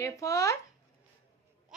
A for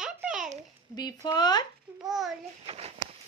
apple. B for Ball.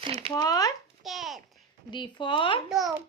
C for Cat. D for Dog.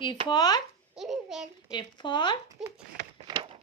E for Elephant. F for Fish.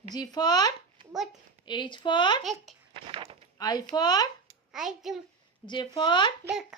G for Boat. H for Hat. I for Item. J for Duck.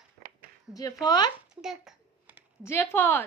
J for Duck. J for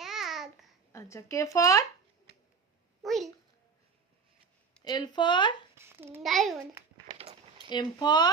Dog. अच्छा K for Wheel. L for Lion. M for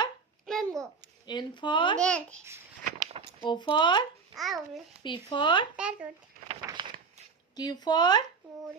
Mango. N for Dance. O for Owl. P for Parrot. Q for Wool.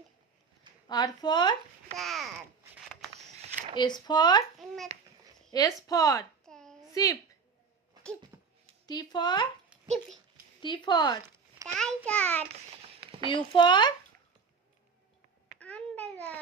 R for Cat. S for Emmet. S for sheep. Tip. T for Tippy. T for Tiger. U for Umbrella.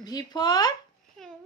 V for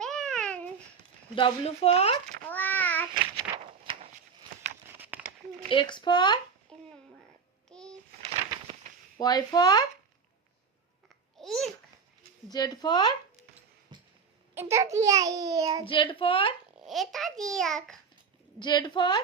Van. W for What? X for Y for Eek. Z for এটা দিয়া ইক। Z for এটা দিয়াক। Z for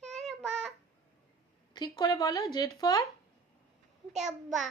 সারবা। ঠিক করে বলো Z for ডাব্বা।